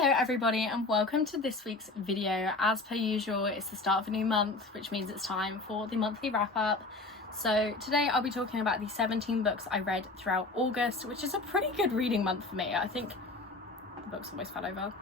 Hello everybody and welcome to this week's video. As per usual, it's the start of a new month, which means it's time for the monthly wrap up. So today I'll be talking about the 17 books I read throughout August, which is a pretty good reading month for me. I think the books almost fell over.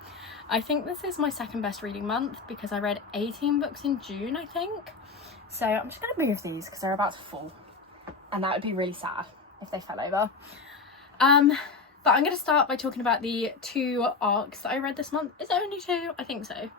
I think this is my second best reading month because I read 18 books in June, I think. So I'm just going to move these because they're about to fall and that would be really sad if they fell over. But I'm going to start by talking about the two arcs that I read this month. Is it only two? I think so.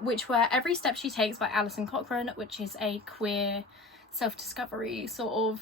Which were Every Step She Takes by Alison Cochrane, which is a queer self-discovery sort of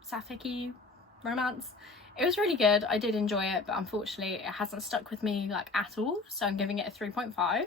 sapphic-y romance. It was really good. I did enjoy it, but unfortunately it hasn't stuck with me like at all. So I'm giving it a 3.5.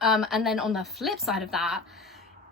And then on the flip side of that,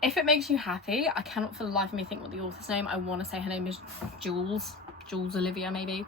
if it makes you happy, I cannot for the life of me think what the author's name. I want to say her name is Jules Olivia maybe.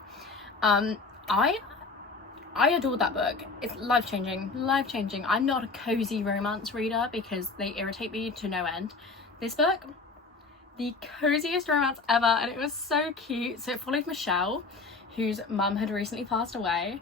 I adored that book. It's life-changing. I'm not a cozy romance reader because they irritate me to no end. This book, the coziest romance ever, and it was so cute. So it followed Michelle, whose mum had recently passed away,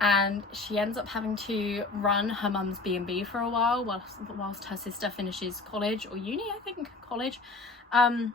and she ends up having to run her mum's B&B for a while whilst her sister finishes college or uni, I think, college. And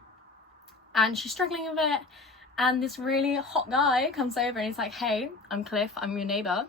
she's struggling a bit. And this really hot guy comes over and he's like, hey, I'm Cliff, I'm your neighbour,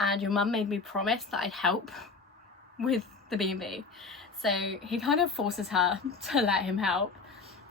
and your mum made me promise that I'd help with the B&B. So he kind of forces her to let him help.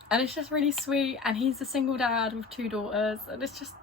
And it's just really sweet, and he's a single dad with 2 daughters, and it's just,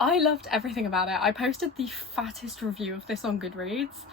I loved everything about it. I posted the fattest review of this on Goodreads.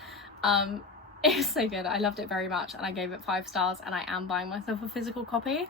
It was so good. I loved it very much, and I gave it 5 stars, and I am buying myself a physical copy.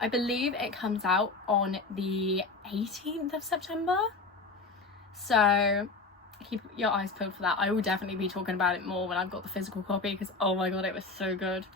I believe it comes out on the 18th of September. So keep your eyes peeled for that. I will definitely be talking about it more when I've got the physical copy because oh my god, it was so good.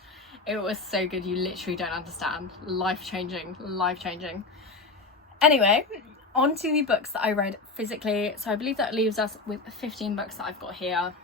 It was so good, you literally don't understand. Life-changing. Anyway, on to the books that I read physically. So I believe that leaves us with 15 books that I've got here.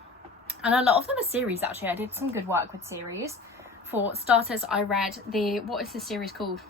And a lot of them are series actually. I did some good work with series. For starters, I read what is this series called?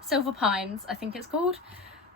Silver Pines, I think it's called.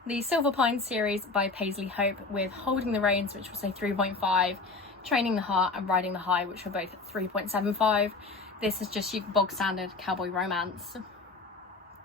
The Silver Pines series by Paisley Hope, with Holding the Reins, which was a 3.5, Training the Heart and Riding the High, which were both 3.75. This is just your bog standard cowboy romance.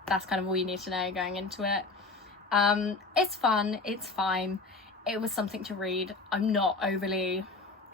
That's kind of all you need to know going into it. It's fun, it's fine. It was something to read. I'm not overly,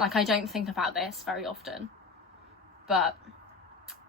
I don't think about this very often, but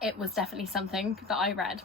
it was definitely something that I read.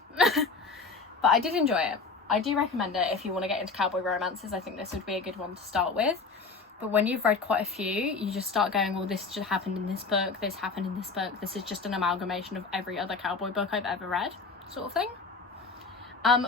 But I did enjoy it. I do recommend it if you want to get into cowboy romances. I think this would be a good one to start with. But when you've read quite a few, you just start going, well, this just happened in this book, this happened in this book, this is just an amalgamation of every other cowboy book I've ever read, sort of thing.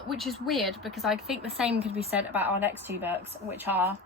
Which is weird because I think the same could be said about our next 2 books, which are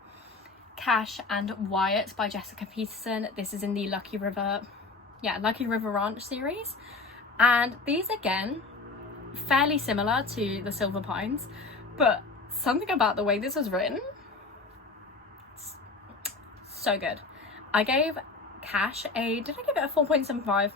Cash and Wyatt by Jessica Peterson. This is in the Lucky River Ranch series. And these, again, fairly similar to the Silver Pines, but something about the way this was written, so good. I gave Cash did I give it a 4.75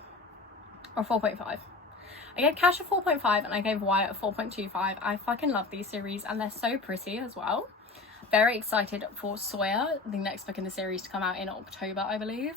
or 4.5? I gave Cash a 4.5 and I gave Wyatt a 4.25. I fucking love these series and they're so pretty as well. Very excited for Sawyer, the next book in the series, to come out in October, I believe.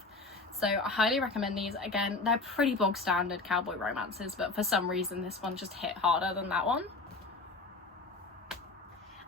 So I highly recommend these. Again, they're pretty bog standard cowboy romances, but for some reason this one just hit harder than that one.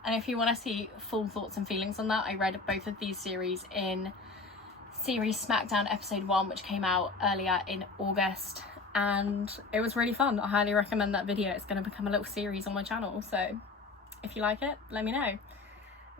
And if you want to see full thoughts and feelings on that, I read both of these series in series Smackdown episode 1, which came out earlier in August, and it was really fun. I highly recommend that video. It's going to become a little series on my channel, so if you like it, let me know.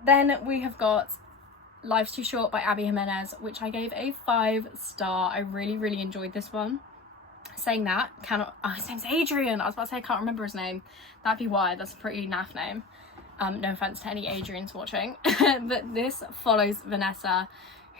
Then we have got Life's Too Short by Abby Jimenez, which I gave a 5-star. I really enjoyed this one. Saying that, his name's Adrian. I was about to say I can't remember his name. That'd be why. That's a pretty naff name. No offense to any Adrians watching. But this follows Vanessa,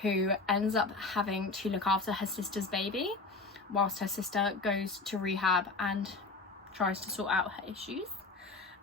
who ends up having to look after her sister's baby whilst her sister goes to rehab and tries to sort out her issues.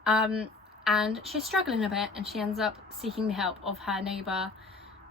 And she's struggling a bit, and she ends up seeking the help of her neighbour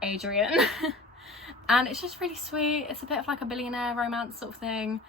Adrian. And it's just really sweet. It's a bit of like a billionaire romance sort of thing,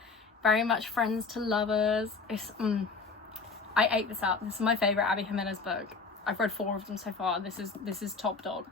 very much friends to lovers. I ate this up. This is my favourite Abby Jimenez book. I've read 4 of them so far. This is top dog.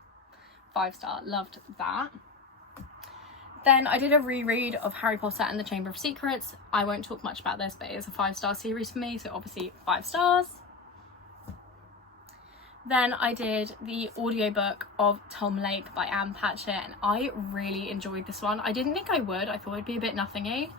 5-star. Loved that. Then I did a reread of Harry Potter and the Chamber of Secrets. I won't talk much about this, but it is a 5-star series for me, so obviously 5 stars. Then I did the audiobook of Tom Lake by Anne Patchett, and I really enjoyed this one. I didn't think I would. I thought it'd be a bit nothingy.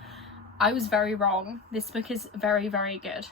I was very wrong. This book is very, very good.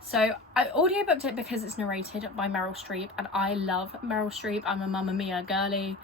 So I audiobooked it because it's narrated by Meryl Streep, and I love Meryl Streep. I'm a Mamma Mia girly.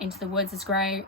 Into the Woods is great.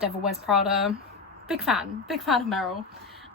Devil Wears Prada. Big fan of Meryl.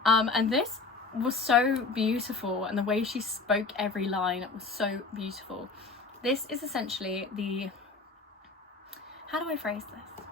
And this was so beautiful, and the way she spoke every line was so beautiful. This is essentially the, how do I phrase this?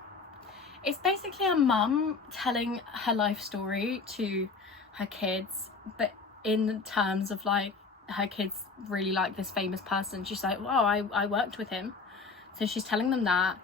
It's basically a mum telling her life story to her kids, but in terms of like, her kids really like this famous person. She's like, wow, I worked with him. So she's telling them that,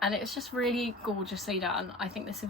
and it's just really gorgeously done. I think this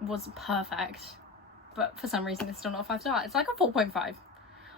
was perfect, but for some reason it's still not a 5-star. It's like a 4.5.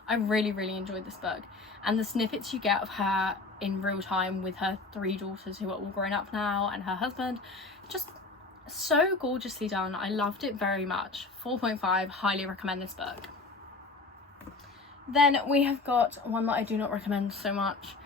I really, really enjoyed this book, and the snippets you get of her in real time with her 3 daughters who are all grown up now and her husband, just so gorgeously done. I loved it very much. 4.5, highly recommend this book. Then we have got one that I do not recommend so much,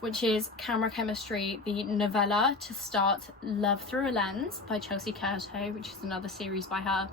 which is Camera Chemistry, the novella to start Love Through a Lens by Chelsea Curto, which is another series by her.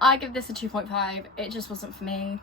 I give this a 2.5. It just wasn't for me.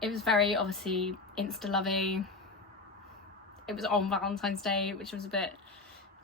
It was very obviously insta-lovey. It was on Valentine's Day, which was a bit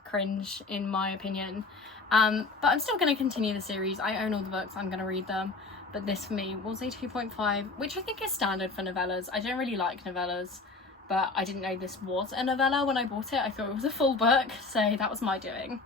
cringe in my opinion. But I'm still going to continue the series. I own all the books, I'm going to read them. But this for me was a 2.5, which I think is standard for novellas. I don't really like novellas, but I didn't know this was a novella when I bought it. I thought it was a full book, so that was my doing.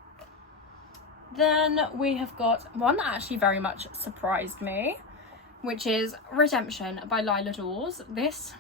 Then we have got one that actually very much surprised me, which is Redemption by Lila Dawes. This,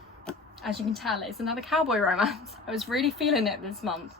as you can tell, is another cowboy romance. I was really feeling it this month.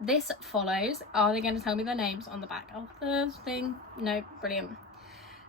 This follows, are they going to tell me their names on the back of the thing? No, brilliant.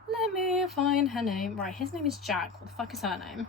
Let me find her name. Right, his name is Jack. What the fuck is her name?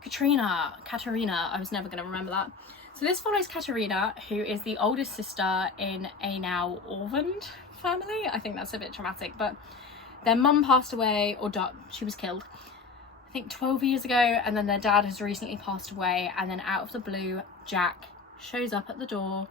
Katerina. I was never going to remember that. So this follows Katerina, who is the oldest sister in a now orphaned family. I think that's a bit traumatic, but their mum passed away, or she was killed, I think 12 years ago, and then their dad has recently passed away, and then out of the blue, Jack shows up at the door,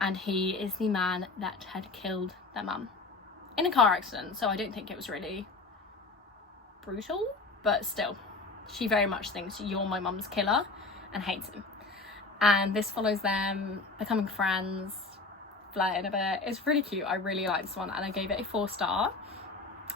and he is the man that had killed their mum in a car accident. So I don't think it was really brutal, but still, she very much thinks you're my mum's killer and hates him. And this follows them becoming friends, flirting a bit. It's really cute. I really like this one, and I gave it a 4-star.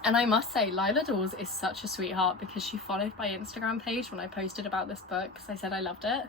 And I must say, Lila Dawes is such a sweetheart, because she followed my Instagram page when I posted about this book, because I said I loved it,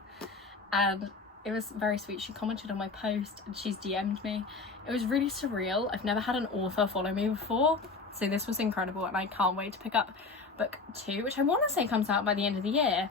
and it was very sweet. She commented on my post and she's DM'd me. It was really surreal. I've never had an author follow me before, so this was incredible, and I can't wait to pick up book 2, which I want to say comes out by the end of the year.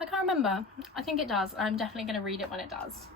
I can't remember. I think it does. I'm definitely going to read it when it does.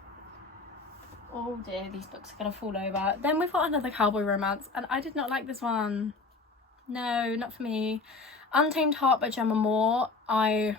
Oh dear, these books are going to fall over. Then we've got another cowboy romance, and I did not like this one. No, not for me. Untamed Heart by Gemma Moore. I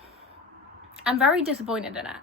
am very disappointed in it.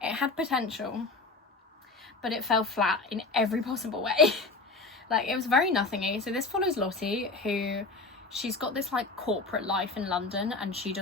It had potential, but it fell flat in every possible way. Like, it was very nothingy. So this follows Lottie, who, she's got this like corporate life in London, and she's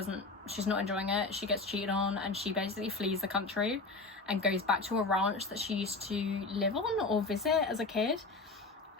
not enjoying it. She gets cheated on, and she basically flees the country and goes back to a ranch that she used to live on or visit as a kid.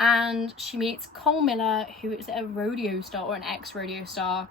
And she meets Cole Miller, who is a rodeo star, or an ex-rodeo star.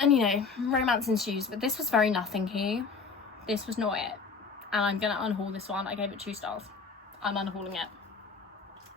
And, you know, romance ensues, but this was very nothingy. This was not it. And I'm going to unhaul this one. I gave it 2 stars. I'm unhauling it.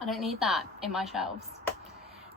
I don't need that in my shelves.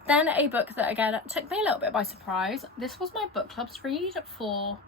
Then a book that, again, took me a little bit by surprise. This was my book club's read for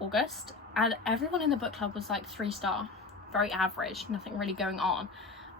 August, and everyone in the book club was like 3-star. Very average, nothing really going on.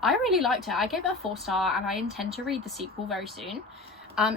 I really liked it. I gave it a 4-star, and I intend to read the sequel very soon.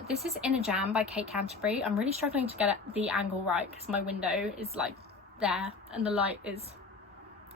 This is In a Jam by Kate Canterbury. I'm really struggling to get the angle right, because my window is like there and the light is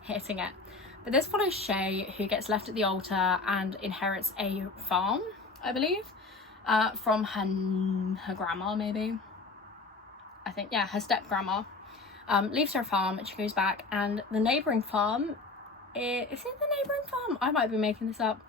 hitting it. But this follows Shay, who gets left at the altar and inherits a farm, I believe, from her grandma, maybe. I think, yeah, her step-grandma. Leaves her farm, and she goes back, and the neighbouring farm, is it the neighbouring farm? I might be making this up.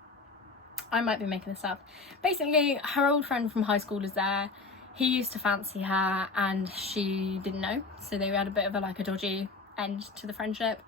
I might be making this up. Basically, her old friend from high school is there. He used to fancy her and she didn't know, so they had a bit of a dodgy end to the friendship.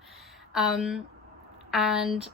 And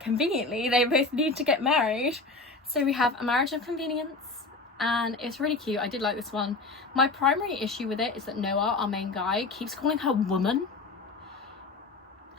conveniently, they both need to get married, so we have a marriage of convenience, and it's really cute. I did like this one. My primary issue with it is that Noah, our main guy, keeps calling her woman.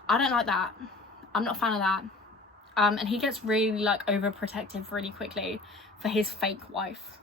I don't like that. I'm not a fan of that. And he gets really overprotective really quickly for his fake wife.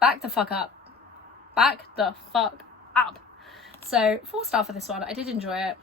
Back the fuck up. Back the fuck up. So 4-star for this one. I did enjoy it.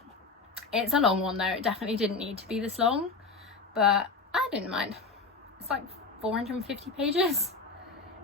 It's a long one though. It definitely didn't need to be this long, but I didn't mind. It's like 450 pages.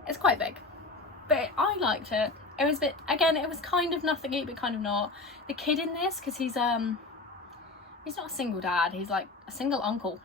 It's quite big, but I liked it. It was a bit, again, it was kind of nothingy, but kind of not. The kid in this, because he's not a single dad, he's like a single uncle.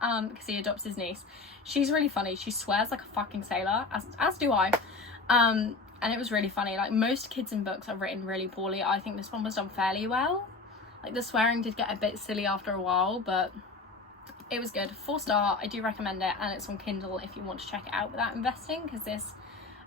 Because he adopts his niece. She's really funny. She swears like a fucking sailor, as do I. And it was really funny. Like, most kids in books are written really poorly. I think this one was done fairly well. Like, the swearing did get a bit silly after a while, but it was good. 4-star. I do recommend it, and it's on Kindle if you want to check it out without investing, because this,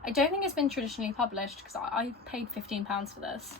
I don't think it's been traditionally published, because I paid £15 for this.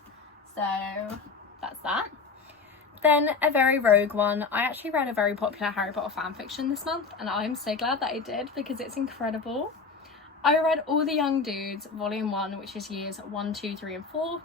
So that's that. Then a very rogue one. I actually read a very popular Harry Potter fanfiction this month, and I'm so glad that I did, because it's incredible. I read All the Young Dudes, Volume 1, which is years 1, 2, 3 and 4.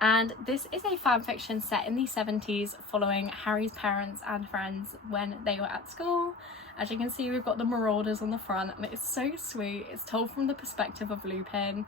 And this is a fanfiction set in the 70s following Harry's parents and friends when they were at school. As you can see, we've got the Marauders on the front, and it's so sweet. It's told from the perspective of Lupin,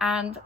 and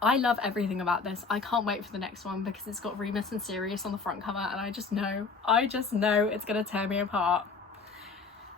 I love everything about this. I can't wait for the next one, because it's got Remus and Sirius on the front cover, and I just know it's gonna tear me apart.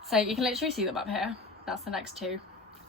So you can literally see them up here. That's the next two,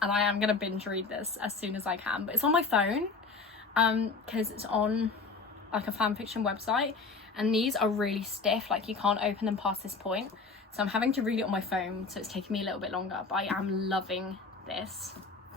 and I am gonna binge read this as soon as I can, but it's on my phone. Because it's on like a fanfiction website, and these are really stiff, like you can't open them past this point, so I'm having to read it on my phone, so it's taking me a little bit longer, but I am loving this.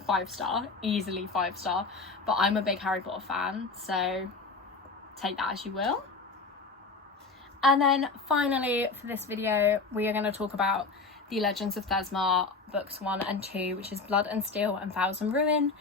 5-star, easily 5-star, but I'm a big Harry Potter fan, so take that as you will. And then finally for this video, we are going to talk about The Legends of Thesma books 1 and 2, which is Blood and Steel and Vows and Ruin.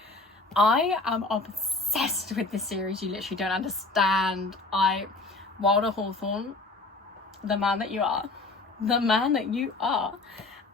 I am obsessed with this series. You literally don't understand. Wilder Hawthorne, the man that you are,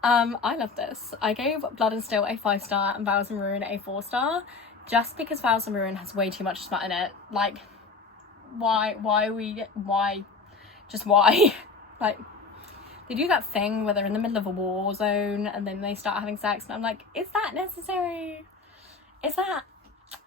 I love this. I gave Blood and Steel a 5-star and Vows and Ruin a 4-star, just because Vows and Ruin has way too much smut in it. Like, why? Just why? Like, they do that thing where they're in the middle of a war zone and then they start having sex, and I'm like, is that necessary?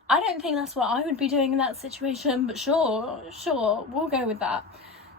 I don't think that's what I would be doing in that situation, but sure, we'll go with that.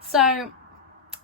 So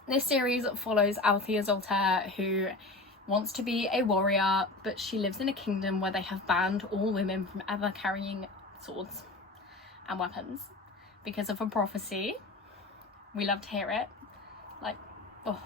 this series follows Althea Zoltaire, who wants to be a warrior, but she lives in a kingdom where they have banned all women from ever carrying swords and weapons because of a prophecy. We love to hear it. Like, oh,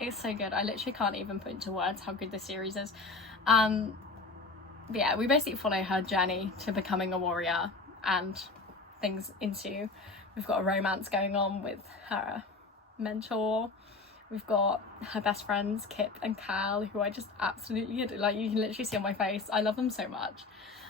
it's so good. I literally can't even put into words how good this series is. But yeah, we basically follow her journey to becoming a warrior, and things ensue. We've got a romance going on with her mentor. We've got her best friends, Kip and Cal, who I just absolutely adore. Like, you can literally see on my face. I love them so much.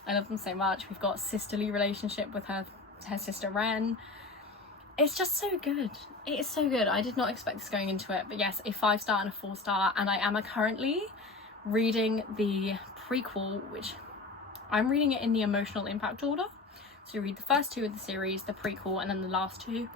We've got a sisterly relationship with her sister Ren. It's just so good. It is so good. I did not expect this going into it, but yes, a 5-star and a 4-star, and I am currently reading the prequel, which I'm reading it in the emotional impact order. So you read the first 2 of the series, the prequel, and then the last 2.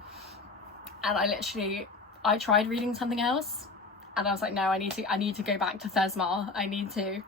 And I tried reading something else, and I was like, no, I need to go back to Thesma. I need to.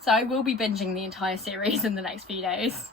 So I will be binging the entire series in the next few days.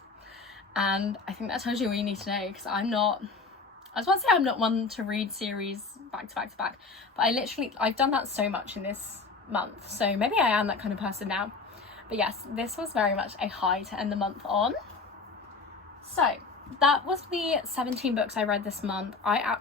And I think that tells you all you need to know, because I'm not one to read series back to back to back, but I've done that so much in this month, so maybe I am that kind of person now. But yes, this was very much a high to end the month on. So that was the 17 books I read this month.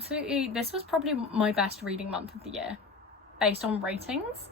This was probably my best reading month of the year based on ratings.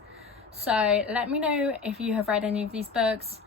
So let me know if you have read any of these books,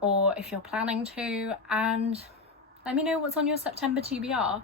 or if you're planning to, and let me know what's on your September TBR.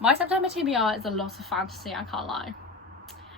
My September TBR is a lot of fantasy, I can't lie.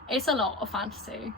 It's a lot of fantasy.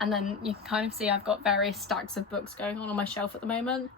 And then you can kind of see I've got various stacks of books going on my shelf at the moment.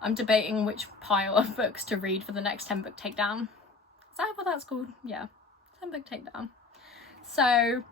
I'm debating which pile of books to read for the next 10 book takedown. Is that what that's called? Yeah, 10 book takedown. So,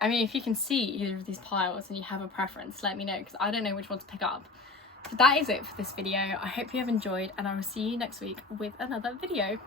I mean, if you can see either of these piles and you have a preference, let me know, because I don't know which one to pick up. But that is it for this video. I hope you have enjoyed, and I will see you next week with another video.